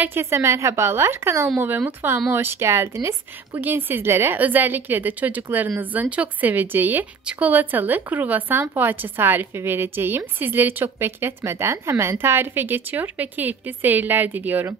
Herkese merhabalar. Kanalıma ve mutfağıma hoş geldiniz. Bugün sizlere özellikle de çocuklarınızın çok seveceği çikolatalı kruvasan poğaça tarifi vereceğim. Sizleri çok bekletmeden hemen tarife geçiyor ve keyifli seyirler diliyorum.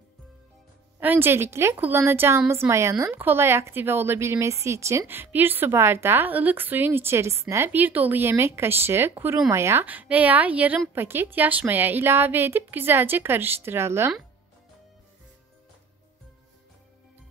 Öncelikle kullanacağımız mayanın kolay aktive olabilmesi için 1 su bardağı ılık suyun içerisine 1 dolu yemek kaşığı kuru maya veya yarım paket yaş maya ilave edip güzelce karıştıralım.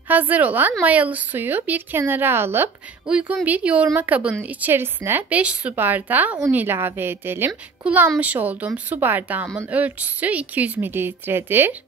Hazır olan mayalı suyu bir kenara alıp uygun bir yoğurma kabının içerisine 5 su bardağı un ilave edelim. Kullanmış olduğum su bardağımın ölçüsü 200 mililitredir.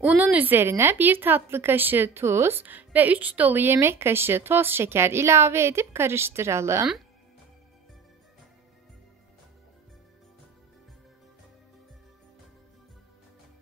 Unun üzerine 1 tatlı kaşığı tuz ve 3 dolu yemek kaşığı toz şeker ilave edip karıştıralım.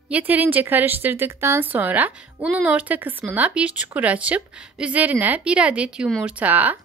Yeterince karıştırdıktan sonra unun orta kısmına bir çukur açıp üzerine 1 adet yumurta,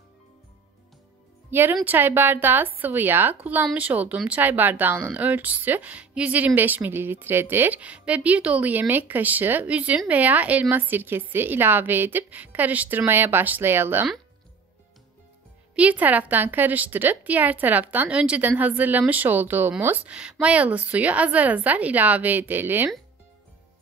yarım çay bardağı sıvı yağ, kullanmış olduğum çay bardağının ölçüsü 125 mililitredir ve 1 dolu yemek kaşığı üzüm veya elma sirkesi ilave edip karıştırmaya başlayalım. Bir taraftan karıştırıp diğer taraftan önceden hazırlamış olduğumuz mayalı suyu azar azar ilave edelim.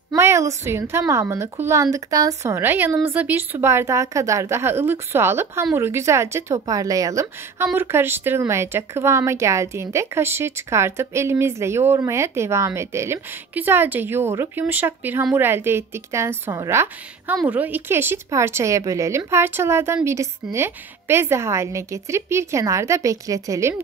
Mayalı suyun tamamını kullandıktan sonra yanımıza 1 su bardağı kadar daha ılık su alıp hamuru güzelce toparlayalım. Hamur karıştırılmayacak kıvama geldiğinde kaşığı çıkartıp elimizle yoğurmaya devam edelim. Güzelce yoğurup yumuşak bir hamur elde ettikten sonra hamuru 2 eşit parçaya bölelim. Parçalardan birisini beze haline getirip bir kenarda bekletelim.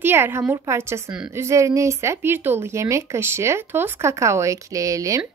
Diğer hamur parçasının üzerine ise 1 dolu yemek kaşığı toz kakao ekleyelim.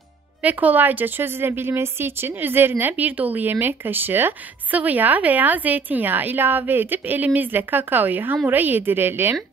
Ve kolayca çözülebilmesi için üzerine 1 dolu yemek kaşığı sıvı yağ veya zeytinyağı ilave edip elimizle kakaoyu hamura yedirelim.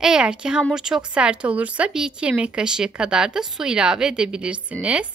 Eğer ki hamur çok sert olursa 1-2 yemek kaşığı kadar da su ilave edebilirsiniz.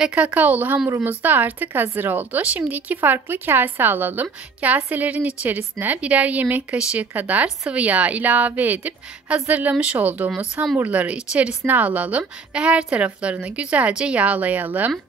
Ve kakaolu hamurumuz da artık hazır oldu. Şimdi 2 farklı kase alalım. Kaselerin içerisine birer yemek kaşığı kadar sıvı yağ ilave edip hazırlamış olduğumuz hamurları içerisine alalım ve her taraflarını güzelce yağlayalım.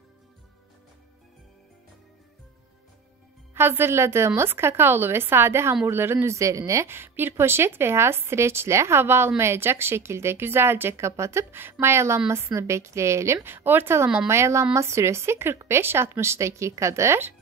Hazırladığımız kakaolu ve sade hamurların üzerine bir poşet veya streçle hava almayacak şekilde güzelce kapatıp mayalanmasını bekleyelim. Ortalama mayalanma süresi 45-60 dakikadır.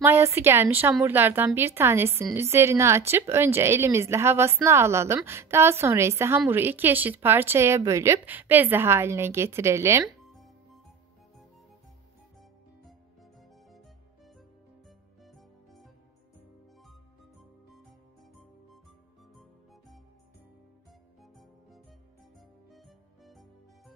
Mayası gelmiş hamurlardan bir tanesinin üzerine açıp önce elimizle havasını alalım. Daha sonra ise hamuru 2 eşit parçaya bölüp beze haline getirelim.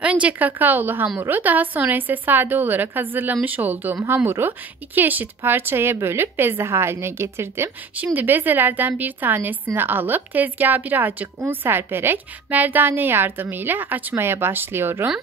Önce kakaolu hamuru, daha sonra ise sade olarak hazırlamış olduğum hamuru 2 eşit parçaya bölüp beze haline getirdim. Şimdi bezelerden bir tanesini alıp tezgaha birazcık un serperek merdane yardımıyla açmaya başlıyorum.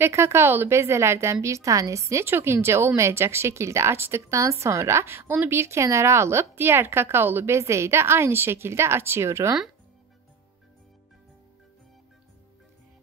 Ve kakaolu bezelerden bir tanesini çok ince olmayacak şekilde açtıktan sonra onu bir kenara alıp diğer kakaolu bezeyi de aynı şekilde açıyorum.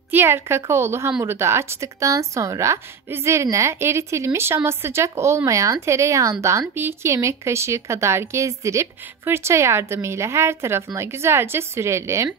Diğer kakaolu hamuru da açtıktan sonra üzerine eritilmiş ama sıcak olmayan tereyağından 1-2 yemek kaşığı kadar gezdirip fırça yardımıyla her tarafına güzelce sürelim.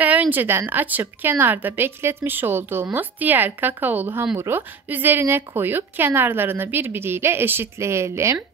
Ve önceden açıp kenarda bekletmiş olduğumuz diğer kakaolu hamuru üzerine koyup kenarlarını birbiriyle eşitleyelim.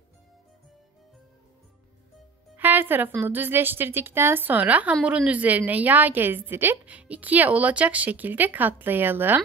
Her tarafını düzleştirdikten sonra hamurun üzerine yağ gezdirip 2'ye olacak şekilde katlayalım.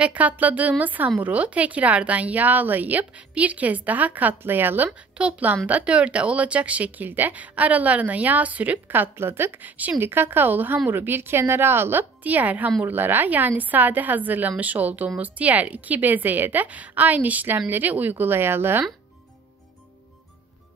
Ve katladığımız hamuru tekrardan yağlayıp bir kez daha katlayalım. Toplamda 4'e olacak şekilde aralarına yağ sürüp katladık. Şimdi kakaolu hamuru bir kenara alıp diğer hamurlara, yani sade hazırlamış olduğumuz diğer 2 bezeye de aynı işlemleri uygulayalım.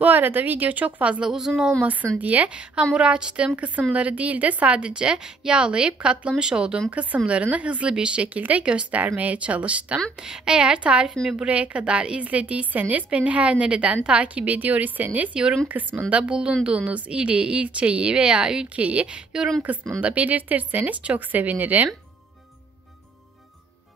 Bu arada video çok fazla uzun olmasın diye hamuru açtığım kısımları değil de sadece yağlayıp katlamış olduğum kısımlarını hızlı bir şekilde göstermeye çalıştım. Eğer tarifimi buraya kadar izlediyseniz, beni her nereden takip ediyor iseniz yorum kısmında bulunduğunuz ili, ilçeyi veya ülkeyi yorum kısmında belirtirseniz çok sevinirim.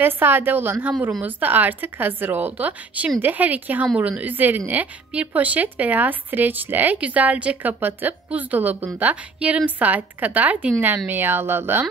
Ve sade olan hamurumuz da artık hazır oldu. Şimdi her iki hamurun üzerine bir poşet veya streçle güzelce kapatıp buzdolabında yarım saat kadar dinlenmeye alalım.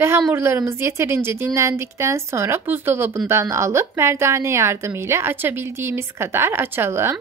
Ve hamurlarımız yeterince dinlendikten sonra buzdolabından alıp merdane yardımıyla açabildiğimiz kadar açalım.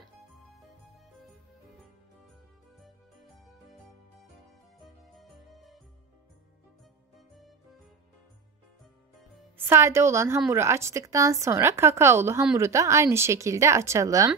Sade olan hamuru açtıktan sonra kakaolu hamuru da aynı şekilde açalım.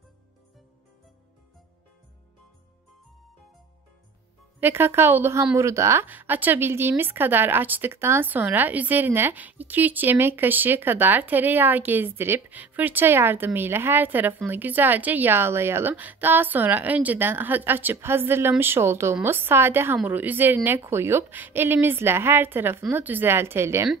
Ve kakaolu hamuru da açabildiğimiz kadar açtıktan sonra üzerine 2-3 yemek kaşığı kadar tereyağı gezdirip fırça yardımıyla her tarafını güzelce yağlayalım. Daha sonra önceden açıp hazırlamış olduğumuz sade hamuru üzerine koyup elimizle her tarafını düzeltelim.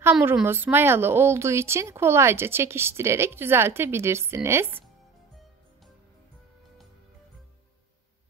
Hamurumuz mayalı olduğu için kolayca çekiştirerek düzeltebilirsiniz.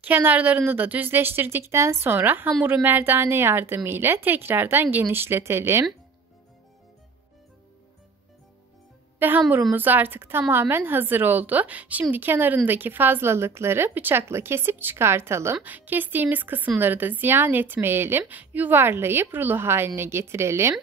Kenarlarını da düzleştirdikten sonra hamuru merdane yardımıyla tekrardan genişletelim. Ve hamurumuz artık tamamen hazır oldu. Şimdi kenarındaki fazlalıkları bıçakla kesip çıkartalım. Kestiğimiz kısımları da ziyan etmeyelim. Yuvarlayıp rulo haline getirelim.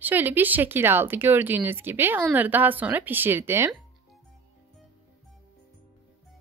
Şöyle bir şekil aldı gördüğünüz gibi. Onları daha sonra pişirdim.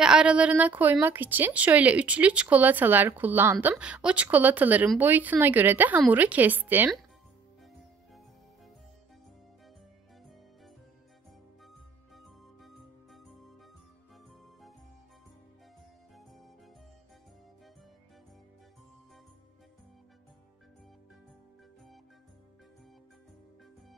Ve aralarına koymak için şöyle üçlü çikolatalar kullandım. O çikolataların boyutuna göre de hamuru kestim.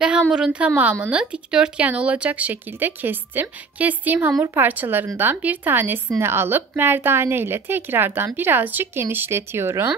Ve hamurun tamamını dikdörtgen olacak şekilde kestim. Kestiğim hamur parçalarından bir tanesini alıp merdane ile tekrardan birazcık genişletiyorum.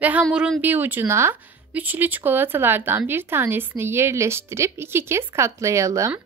Ve hamurun bir ucuna üçlü çikolatalardan bir tanesini yerleştirip 2 kez katlayalım.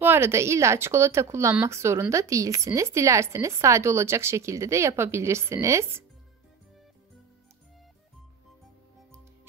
Bu arada illa çikolata kullanmak zorunda değilsiniz. Dilerseniz sade olacak şekilde de yapabilirsiniz.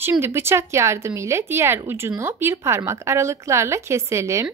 Şimdi bıçak yardımıyla diğer ucunu bir parmak aralıklarla keselim.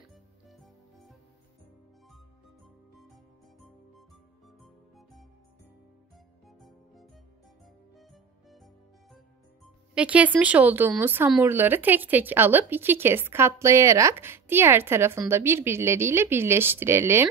Ve kesmiş olduğumuz hamurları tek tek alıp 2 kez katlayarak diğer tarafında birbirleriyle birleştirelim.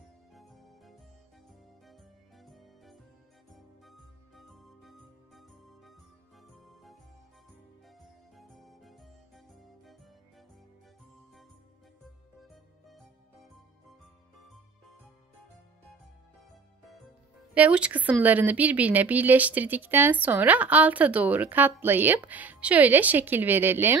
Ve uç kısımlarını birbirine birleştirdikten sonra alta doğru katlayıp şöyle şekil verelim.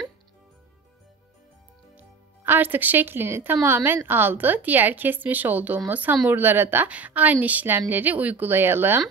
Artık şeklini tamamen aldı. Diğer kesmiş olduğumuz hamurlara da aynı işlemleri uygulayalım.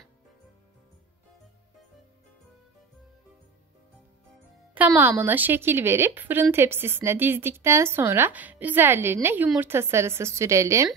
Tamamına şekil verip fırın tepsisine dizdikten sonra üzerlerine yumurta sarısı sürelim.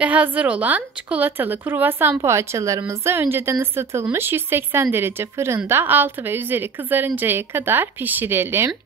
Ve hazır olan çikolatalı kruvasan poğaçalarımızı önceden ısıtılmış 180 derece fırında altı ve üzeri kızarıncaya kadar pişirelim.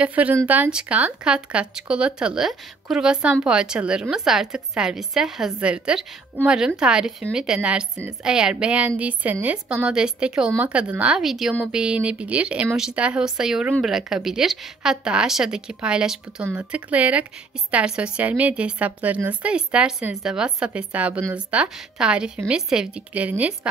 Ve fırından çıkan kat kat çikolatalı kruvasan poğaçalarımız artık servise hazırdır. Umarım tarifimi denersiniz. Eğer beğendiyseniz bana destek olmak adına videomu beğenebilir, emoji dahi olsa yorum bırakabilir. Hatta aşağıdaki paylaş butonuna tıklayarak ister sosyal medya hesaplarınızda isterseniz de WhatsApp hesabınızda tarifimi sevdikleriniz ve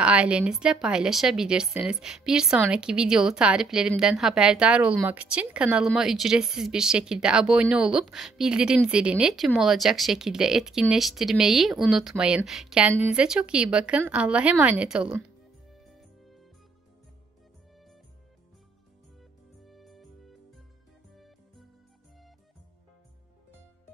ailenizle paylaşabilirsiniz. Bir sonraki videolu tariflerimden haberdar olmak için kanalıma ücretsiz bir şekilde abone olup bildirim zilini tüm olacak şekilde etkinleştirmeyi unutmayın. Kendinize çok iyi bakın. Allah'a emanet olun.